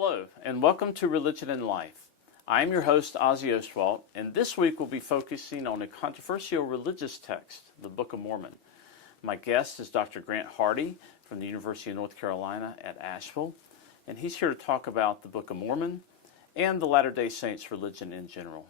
Hello, and welcome to Religion and Life. I am your host, Ozzie Ostwalt, and this week we'll be focusing on a controversial religious text, the Book of Mormon. My guest is Dr. Grant Hardy from the University of North Carolina at Asheville, and he's here to talk about the Book of Mormon and the Latter-day Saints religion in general.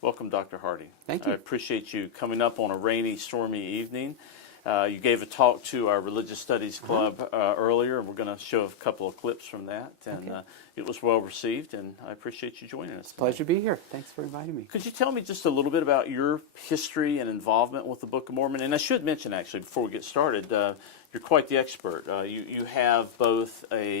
Welcome, Dr. Hardy. Thank you. I appreciate you coming up on a rainy, stormy evening. You gave a talk to our Religious Studies Club earlier, and we're going to show a couple of clips from that. And it was well received, and I appreciate you joining us. Pleasure to be here. Thanks for inviting me. Could you tell me just a little bit about your history and involvement with the Book of Mormon? And I should mention, actually, before we get started, you're quite the expert. You have both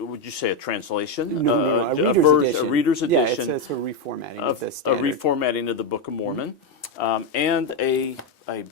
would you say a translation? No, a reader's edition. A reader's edition. Yeah, it's a reformatting of the standard. A reformatting of the Book of Mormon, and a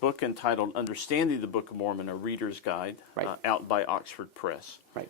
book entitled Understanding the Book of Mormon, a Reader's Guide, out by Oxford Press. Right.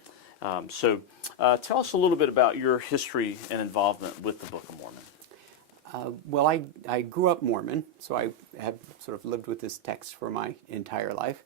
So tell us a little bit about your history and involvement with the Book of Mormon. Well, I grew up Mormon, so I have sort of lived with this text for my entire life.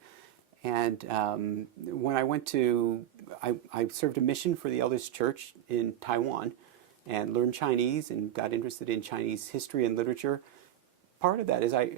And when I went I served a mission for the LDS Church in Taiwan and learned Chinese and got interested in Chinese history and literature. Part of that is a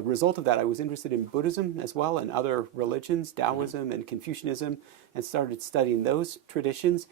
result of that, I was interested in Buddhism as well and other religions, Taoism and Confucianism, and started studying those traditions,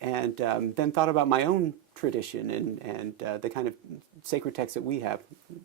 and then thought about my own tradition and the kind of sacred texts that we have,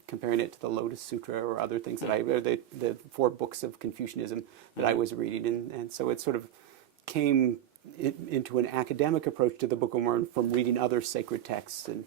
comparing it to the Lotus Sutra or other things that the 4 books of Confucianism that I was reading, and so it sort of came into an academic approach to the Book of Mormon from reading other sacred texts. And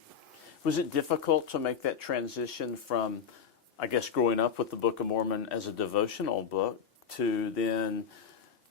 was it difficult to make that transition from, I guess, growing up with the Book of Mormon as a devotional book to then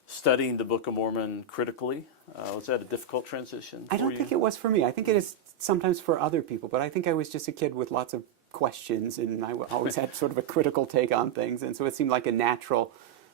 studying the Book of Mormon critically? Was that a difficult transition for you? I don't think it was for me. I think it is sometimes for other people, but I think I was just a kid with lots of questions, and I always had sort of a critical take on things, and so it seemed like a natural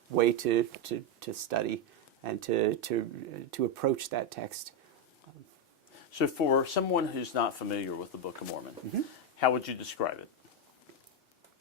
way to study and to approach that text. So for someone who's not familiar with the Book of Mormon, how would you describe it?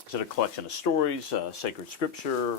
Is it a collection of stories, sacred scripture,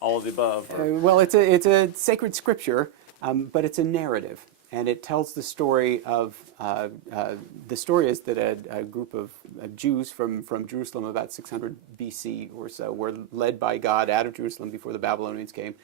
all of the above? Well, it's a sacred scripture, but it's a narrative, and it tells the story of the story is that a group of Jews from Jerusalem about 600 BC or so were led by God out of Jerusalem before the Babylonians came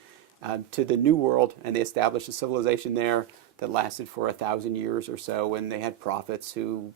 to the New World, and they established a civilization there that lasted for 1,000 years or so, and they had prophets who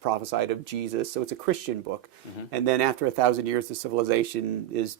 prophesied of Jesus. So it's a Christian book. And then after 1,000 years, the civilization is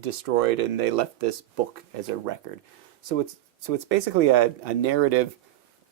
destroyed, and they left this book as a record. So it's basically a narrative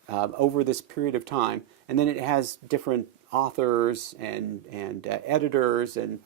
over this period of time, and then it has different authors and editors and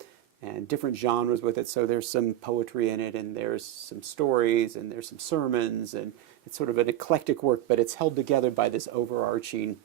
different genres with it. So there's some poetry in it, and there's some stories, and there's some sermons, and it's sort of an eclectic work, but it's held together by this overarching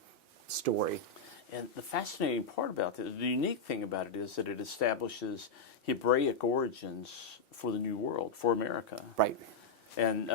story. And the fascinating part about it, the unique thing about it is that it establishes Hebraic origins for the New World, for America. Right. And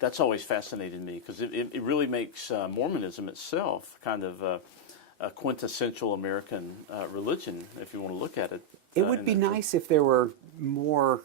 that's always fascinated me, because it really makes Mormonism itself kind of a quintessential American religion, if you want to look at it. It would be nice if there were more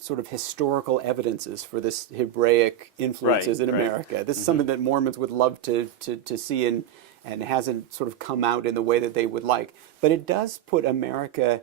sort of historical evidences for this Hebraic influences in America. This is something that Mormons would love to see, and hasn't sort of come out in the way that they would like. But it does put America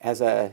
as a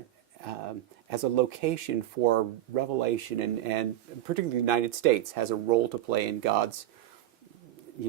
location for revelation, and particularly the United States has a role to play in God's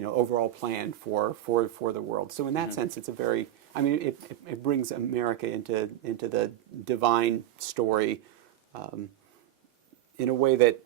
overall plan for the world. So in that sense, it's a very, it brings America into the divine story in a way that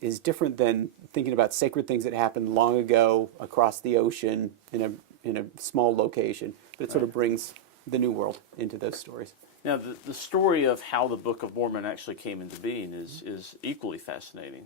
is different than thinking about sacred things that happened long ago across the ocean in a small location. But it sort of brings the New World into those stories. Now, the story of how the Book of Mormon actually came into being is equally fascinating.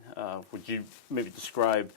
Would you maybe describe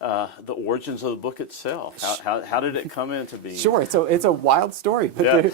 the origins of the book itself? How did it come into being? Sure, it's a wild story. But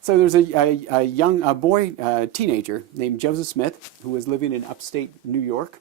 so there's a boy, teenager named Joseph Smith, who was living in upstate New York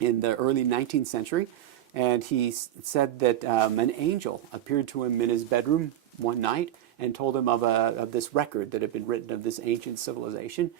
in the early 19th century, and he said that an angel appeared to him in his bedroom one night and told him of this record that had been written of this ancient civilization,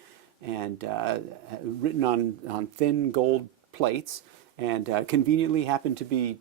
and written on thin gold plates, and conveniently happened to be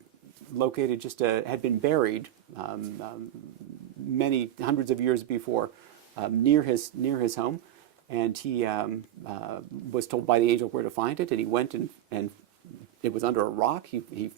located had been buried many hundreds of years before near his home, and he was told by the angel where to find it, and he went and it was under a rock. He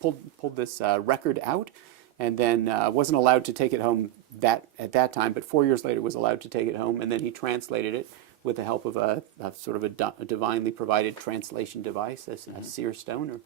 pulled this record out, and then wasn't allowed to take it home at that time, but 4 years later was allowed to take it home, and then he translated it with the help of a sort of a divinely provided translation device, a seer stone,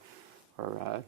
or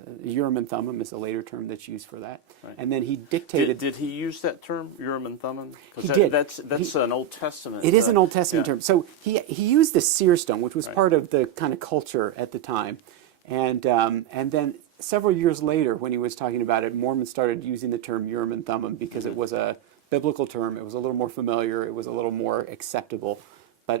Urim and Thummim is a later term that's used for that. Right. And then he dictated. Did he use that term, Urim and Thummim? He did. That's an Old Testament. It is an Old Testament yeah. term. So he used the seer stone, which was Right. part of the kind of culture at the time, and then several years later, when he was talking about it, Mormons started using the term Urim and Thummim because it was a biblical term. It was a little more familiar. It was a little more acceptable. But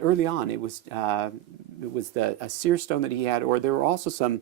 early on, it was a seer stone that he had, or there were also some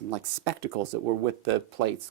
like spectacles that were with the plates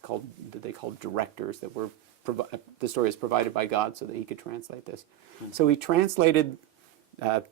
that they called directors that were the story is provided by God so that he could translate this. So he translated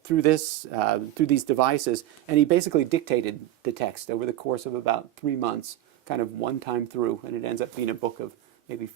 through these devices, and he basically dictated the text over the course of about 3 months, kind of one time through, and it ends up being a book of maybe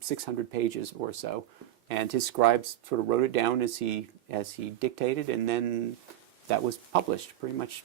600 pages or so. And his scribes sort of wrote it down as he dictated, and then that was published pretty much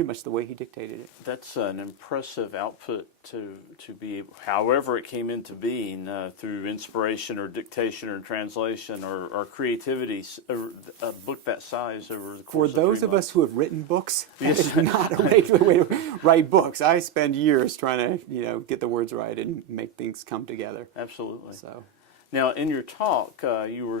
the way he dictated it. That's an impressive output to be able, however it came into being, through inspiration or dictation or translation or creativity, a book that size over the course For of those 3 of months. us who have written books, Yes. it's not a regular way to write books. I spend years trying to get the words right and make things come together. Absolutely. So. Now, in your talk, you were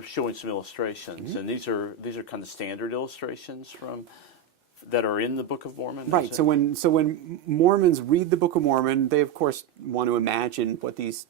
showing some illustrations, and these are kind of standard illustrations that are in the Book of Mormon. Right. So when Mormons read the Book of Mormon, they of course want to imagine what these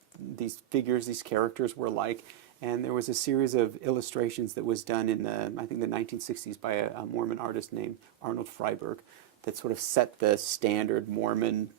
figures, these characters were like. And there was a series of illustrations that was done in I think the 1960s by a Mormon artist named Arnold Freiberg that sort of set the standard Mormon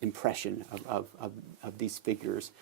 impression of these figures.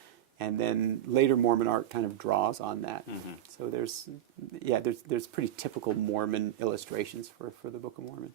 And then later Mormon art kind of draws on that. Mm-hmm. So there's pretty typical Mormon illustrations for the Book of Mormon.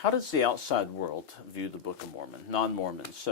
How does the outside world view the Book of Mormon, non-Mormons?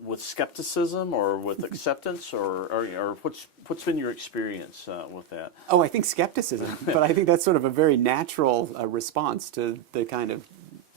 With skepticism or with acceptance, or what's been your experience with that? Oh, I think skepticism, but I think that's sort of a very natural response to the kind of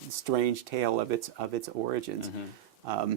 strange tale of its origins. Mm-hmm.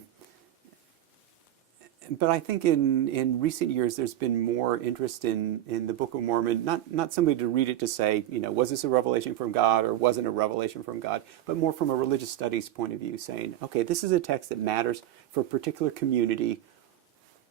But I think in recent years there's been more interest in the Book of Mormon, not somebody to read it to say, was this a revelation from God or wasn't a revelation from God, but more from a religious studies point of view, saying, okay, this is a text that matters for a particular community.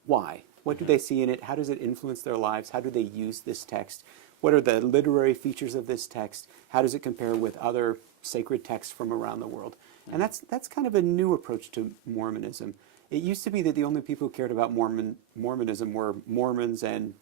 Why? What do they see in it? How does it influence their lives? How do they use this text? What are the literary features of this text? How does it compare with other sacred texts from around the world? And that's kind of a new approach to Mormonism. It used to be that the only people who cared about Mormonism were Mormons and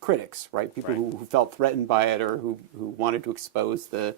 critics, right? People Right. who felt threatened by it or who wanted to expose the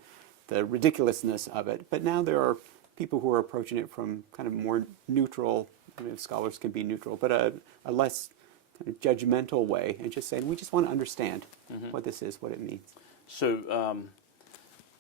ridiculousness of it. But now there are people who are approaching it from kind of more neutral, scholars can be neutral, but a less kind of judgmental way, and just saying, we just want to understand what this is, what it means. So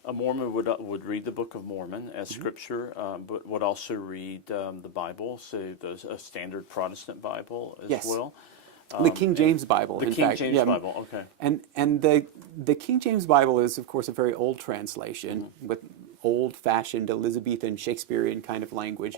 a Mormon would read the Book of Mormon as scripture, but would also read the Bible, say a standard Protestant Bible as well. The King James Bible, The in King fact. James Bible, okay. And the King James Bible is, of course, a very old translation with old-fashioned Elizabethan, Shakespearean kind of language.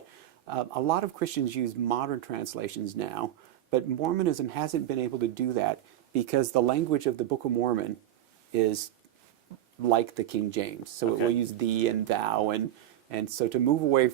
A lot of Christians use modern translations now, but Mormonism hasn't been able to do that because the language of the Book of Mormon is like the King James. So it will use thee and thou, and so to move away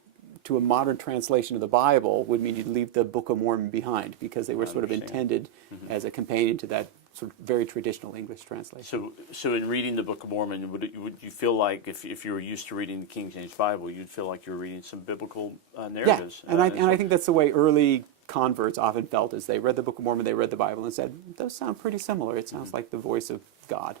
to a modern translation of the Bible would mean you'd leave the Book of Mormon behind, because they were sort of intended as a companion to that sort of very traditional English translation. So in reading the Book of Mormon, would you feel like if you were used to reading the King James Bible, you'd feel like you're reading some biblical narratives? Yeah, and I think that's the way early converts often felt as they read the Book of Mormon, they read the Bible and said, those sound pretty similar. It sounds like the voice of God.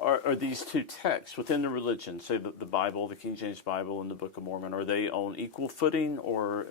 Are these two texts within the religion, say the Bible, the King James Bible, and the Book of Mormon, are they on equal footing, or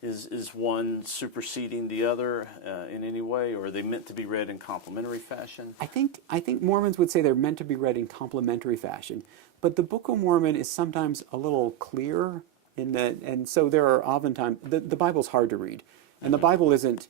is one superseding the other in any way, or are they meant to be read in complementary fashion? I think Mormons would say they're meant to be read in complementary fashion, but the Book of Mormon is sometimes a little clearer And so there are oftentimes the Bible's hard to read, and the Bible isn't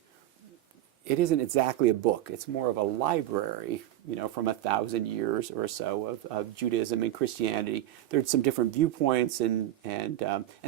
exactly a book. It's more of a library, from 1,000 years or so of Judaism and Christianity. There's some different viewpoints, and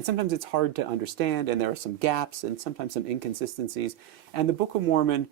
sometimes it's hard to understand, and there are some gaps and sometimes some inconsistencies. And the Book of Mormon,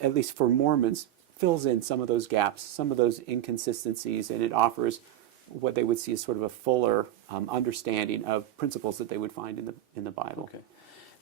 at least for Mormons, fills in some of those gaps, some of those inconsistencies, and it offers what they would see as sort of a fuller understanding of principles that they would find in the Bible. Okay.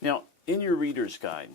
Now, in your reader's guide,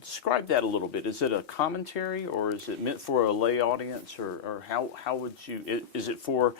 describe that a little bit. Is it a commentary, or is it meant for a lay audience, or how would you? Is it for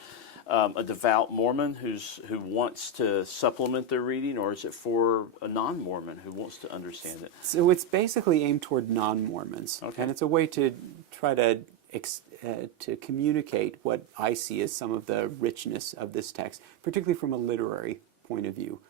a devout Mormon who wants to supplement their reading, or is it for a non-Mormon who wants to understand it? So it's basically aimed toward non-Mormons, Okay. and it's a way to try to communicate what I see as some of the richness of this text, particularly from a literary point of view.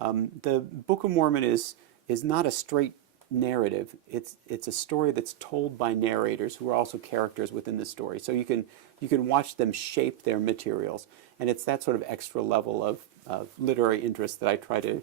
The Book of Mormon is not a straight narrative. It's a story that's told by narrators who are also characters within the story. So you can watch them shape their materials, and it's that sort of extra level of literary interest that I try to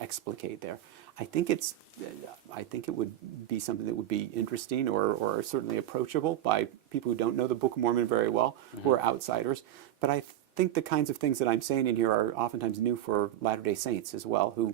explicate there. I think it would be something that would be interesting or certainly approachable by people who don't know the Book of Mormon very well, who are outsiders. But I think the kinds of things that I'm saying in here are oftentimes new for Latter-day Saints as well, who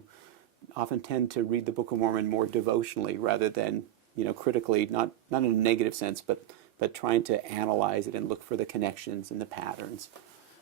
often tend to read the Book of Mormon more devotionally rather than critically, not in a negative sense, but trying to analyze it and look for the connections and the patterns.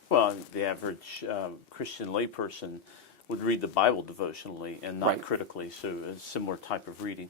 Well, the average Christian layperson would read the Bible devotionally and not Right. critically, so a similar type of reading.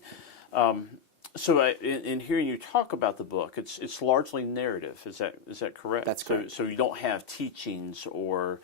In hearing you talk about the book, it's largely narrative. Is that correct? That's correct. So you don't have teachings or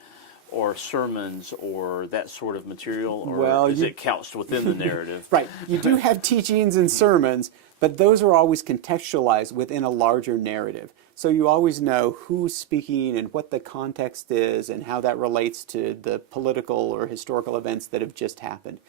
sermons or that sort of material, or is it couched within the narrative? Right. You do have teachings and sermons, but those are always contextualized within a larger narrative. So you always know who's speaking and what the context is and how that relates to the political or historical events that have just happened.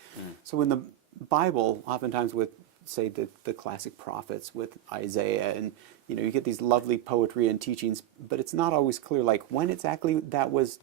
So in the Bible, oftentimes with, say, the classic prophets, with Isaiah, and you get these lovely poetry and teachings, but it's not always clear like when exactly that was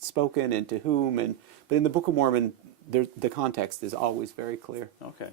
spoken and to whom. But in the Book of Mormon, the context is always very clear. Okay.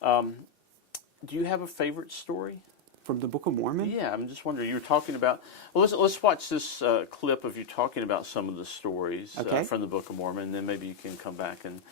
Do you have a favorite story? From the Book of Mormon? Yeah, I'm just wondering. You were talking about. Well, let's watch this clip of you talking about some of the stories from the Book of Mormon, and then maybe you can come back and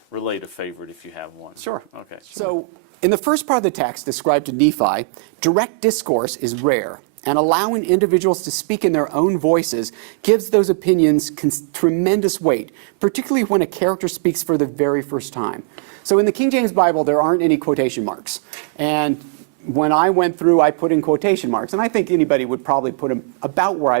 relate a favorite if you have one. Sure. Okay. So, in the first part of the text described to Nephi, direct discourse is rare, and allowing individuals to speak in their own voices gives those opinions tremendous weight, particularly when a character speaks for the very first time. So in the King James Bible, there aren't any quotation marks. And when I went through, I put in quotation marks, and I think anybody would probably put them about where I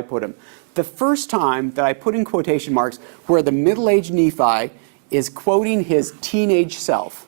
put them. The first time that I put in quotation marks where the middle-aged Nephi is quoting his teenage self,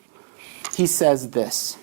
he says this: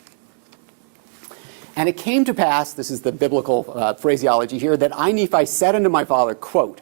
"And it came to pass," this is the biblical phraseology here, "that I, Nephi, said unto my father, quote,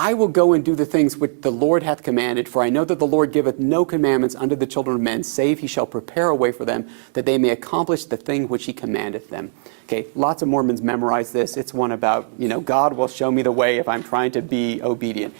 I will go and do the things which the Lord hath commanded, for I know that the Lord giveth no commandments unto the children of men, save he shall prepare a way for them, that they may accomplish the thing which he commandeth them." Okay, lots of Mormons memorize this. It's one about, God will show me the way if I'm trying to be obedient.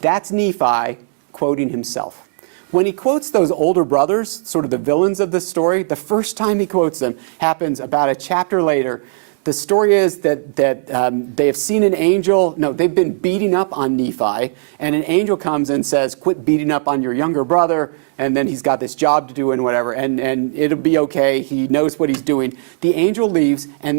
That's Nephi quoting himself. When he quotes those older brothers, sort of the villains of the story, the first time he quotes them happens about a chapter later. The story is that they have seen an angel. No, they've been beating up on Nephi, and an angel comes and says, "Quit beating up on your younger brother," and then he's got this job to do and whatever, and it'll be okay. He knows what he's doing. The angel leaves, and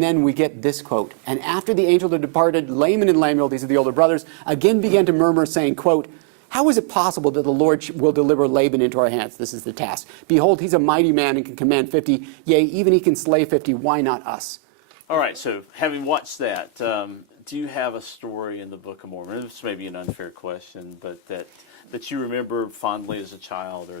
then we get this quote: "And after the angel had departed, Laman and Lemuel," these are the older brothers, "again began to murmur, saying," quote, "How is it possible that the Lord will deliver Laban into our hands?" This is the task. "Behold, he's a mighty man and can command 50. Yea, even he can slay 50. Why not us?" All right, so having watched that, do you have a story in the Book of Mormon? This may be an unfair question, but that you remember fondly as a child, or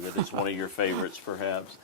that is one of your favorites, perhaps?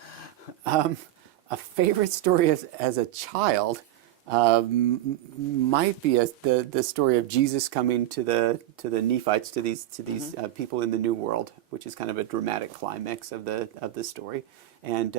A favorite story as a child might be the story of Jesus coming to the Nephites, to these people in the New World, which is kind of a dramatic climax of the story, and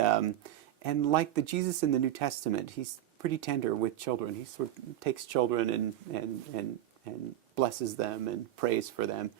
like the Jesus in the New Testament, he's pretty tender with children. He sort of takes children and blesses them and prays for them.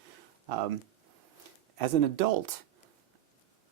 As an adult,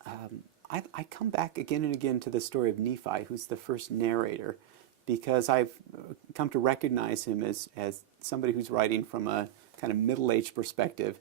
I come back again and again to the story of Nephi, who's the first narrator, because I've come to recognize him as somebody who's writing from a kind of middle-aged perspective.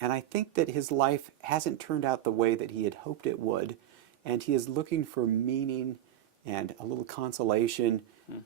And I think that his life hasn't turned out the way that he had hoped it would, and he is looking for meaning and a little consolation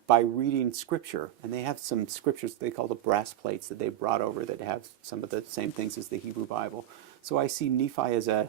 by reading Scripture. And they have some scriptures they call the brass plates that they brought over that have some of the same things as the Hebrew Bible. So I see Nephi as a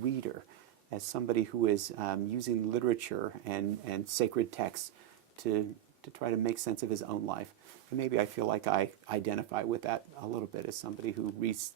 reader, as somebody who is using literature and sacred texts to try to make sense of his own life. And maybe I feel like I identify with that a little bit as somebody who reads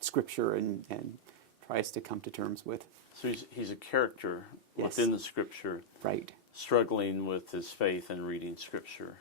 Scripture and tries to come to terms with. So he's a character Yes. within the Scripture, Right. struggling with his faith and reading Scripture.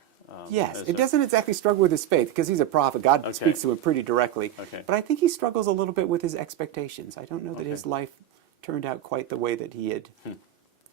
Yes, it doesn't exactly struggle with his faith because he's a prophet. God Okay. speaks to him pretty directly. Okay. But I think he struggles a little bit with his expectations. I don't know that Okay. his life turned out quite the way that he had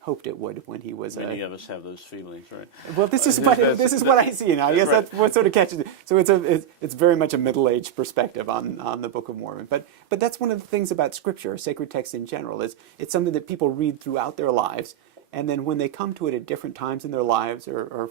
hoped it would when he was Many of us have those feelings, right? Well, this is what I see, and I guess Right. that's what sort of catches it. So it's very much a middle-aged perspective on the Book of Mormon. But that's one of the things about Scripture, sacred text in general, is it's something that people read throughout their lives, and then when they come to it at different times in their lives or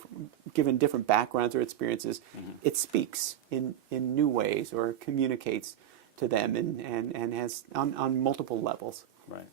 given different backgrounds or experiences, it speaks in new ways or communicates to them and has on multiple levels. Right.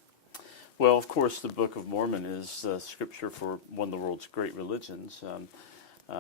Well, of course, the Book of Mormon is Scripture for one of the world's great religions,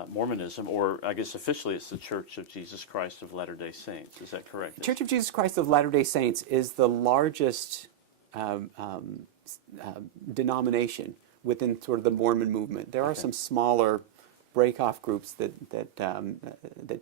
Mormonism, or I guess officially it's the Church of Jesus Christ of Latter-day Saints. Is that correct? Church of Jesus Christ of Latter-day Saints is the largest denomination within sort of the Mormon movement. There are Okay. some smaller break-off groups that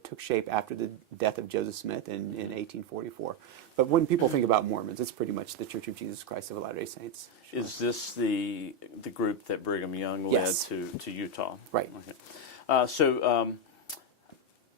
took shape after the death of Joseph Smith in 1844. But when people think about Mormons, it's pretty much the Church of Jesus Christ of Latter-day Saints. Sure. Is this the group that Brigham Young led Yes. to Utah? Right. Okay. So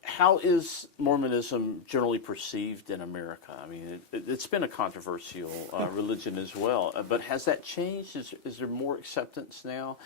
how is Mormonism generally perceived in America? I mean, it's been a controversial religion as well. But has that changed? Is there more acceptance now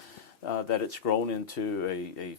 that it's grown into a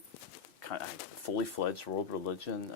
kind of fully fledged world religion?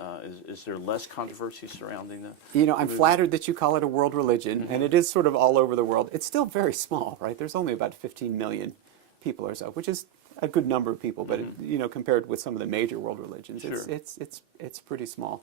Is there less controversy surrounding that? You know, I'm flattered that you call it a world religion, and it is sort of all over the world. It's still very small, right? There's only about 15 million people or so, which is a good number of people, but you know, compared with some of the major world religions, Sure. it's pretty small.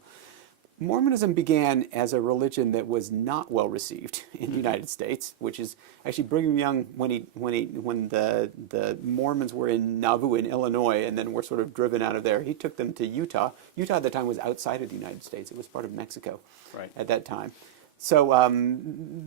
Mormonism began as a religion that was not well received in the United States, which is actually Brigham Young when the Mormons were in Nauvoo in Illinois and then were sort of driven out of there. He took them to Utah. Utah at the time was outside of the United States. It was part of Mexico Right. at that time. So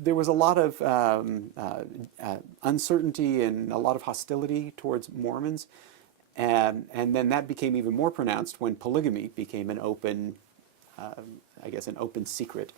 there was a lot of uncertainty and a lot of hostility towards Mormons, and then that became even more pronounced when polygamy became an open an open secret.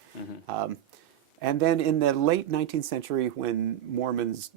And then in the late 19th century, when Mormons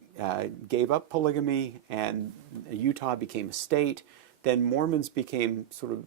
gave up polygamy and Utah became a state, then Mormons became sort of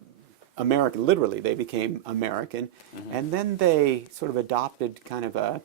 American, literally, they became American. And then they sort of adopted kind of a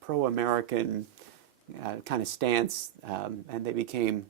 pro-American kind of stance, and they became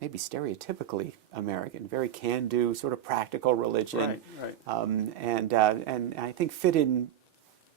maybe stereotypically American, very can-do, sort of practical religion. Right. And I think fit in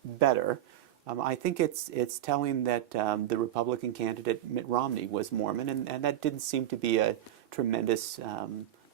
better. I think it's telling that the Republican candidate Mitt Romney was Mormon, and that didn't seem to be a tremendous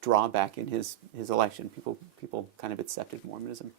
drawback in his election. People kind of accepted Mormonism.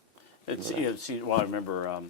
Well, I remember.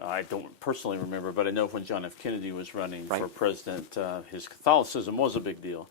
I don't personally remember, but I know when John F. Kennedy was running for president, his Catholicism was a big deal.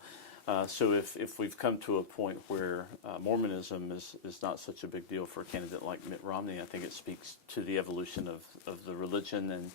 So if we've come to a point where Mormonism is not such a big deal for a candidate like Mitt Romney, I think it speaks to the evolution of the religion and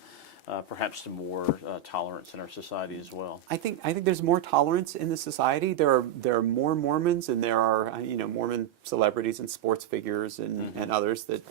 perhaps to more tolerance in our society as well. I think there's more tolerance in the society. There are more Mormons, and there are Mormon celebrities and sports figures and others that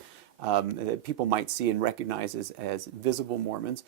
people might see and recognize as visible Mormons.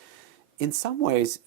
In some ways,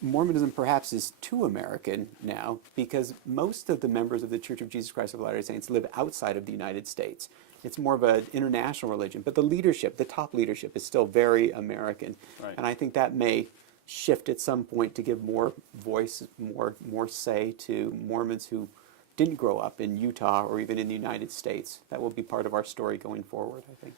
Mormonism perhaps is too American now, because most of the members of the Church of Jesus Christ of Latter-day Saints live outside of the United States. It's more of an international religion, but the leadership, the top leadership, is still very American. Right. And I think that may shift at some point to give more voice, more say to Mormons who didn't grow up in Utah or even in the United States. That will be part of our story going forward, I think.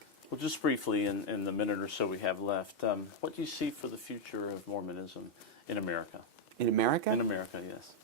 Well, just briefly, in the minute or so we have left, what do you see for the future of Mormonism in America? In America? In America, yes.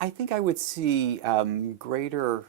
I think I would see greater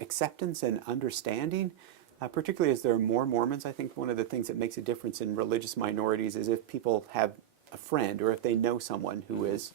acceptance and understanding, particularly as there are more Mormons. I think one of the things that makes a difference in religious minorities is if people have a friend or if they know someone who is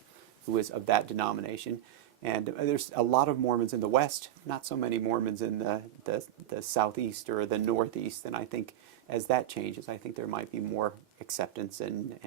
of that denomination. And there's a lot of Mormons in the West, not so many Mormons in the Southeast or the Northeast. And I think as that changes, I think there might be more acceptance and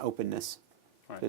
openness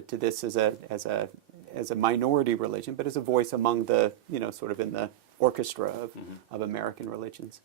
to this as a minority religion, but as a voice among the, sort of in the orchestra of American religions.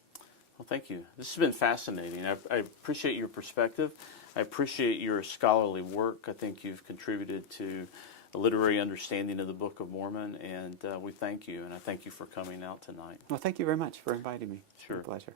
Well, thank you. This has been fascinating. I appreciate your perspective. I appreciate your scholarly work. I think you've contributed to a literary understanding of the Book of Mormon, and we thank you, and I thank you for coming out tonight. Well, thank you very much for inviting me. Sure. It's a pleasure.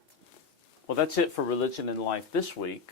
Well, that's it for Religion and Life this week.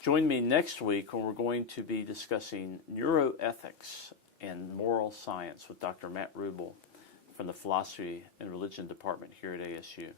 Join me next week when we're going to be discussing neuroethics and moral science with Dr. Matt Rubel from the Philosophy and Religion Department here at ASU.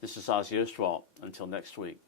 This is Ozzie Ostwalt. Until next week.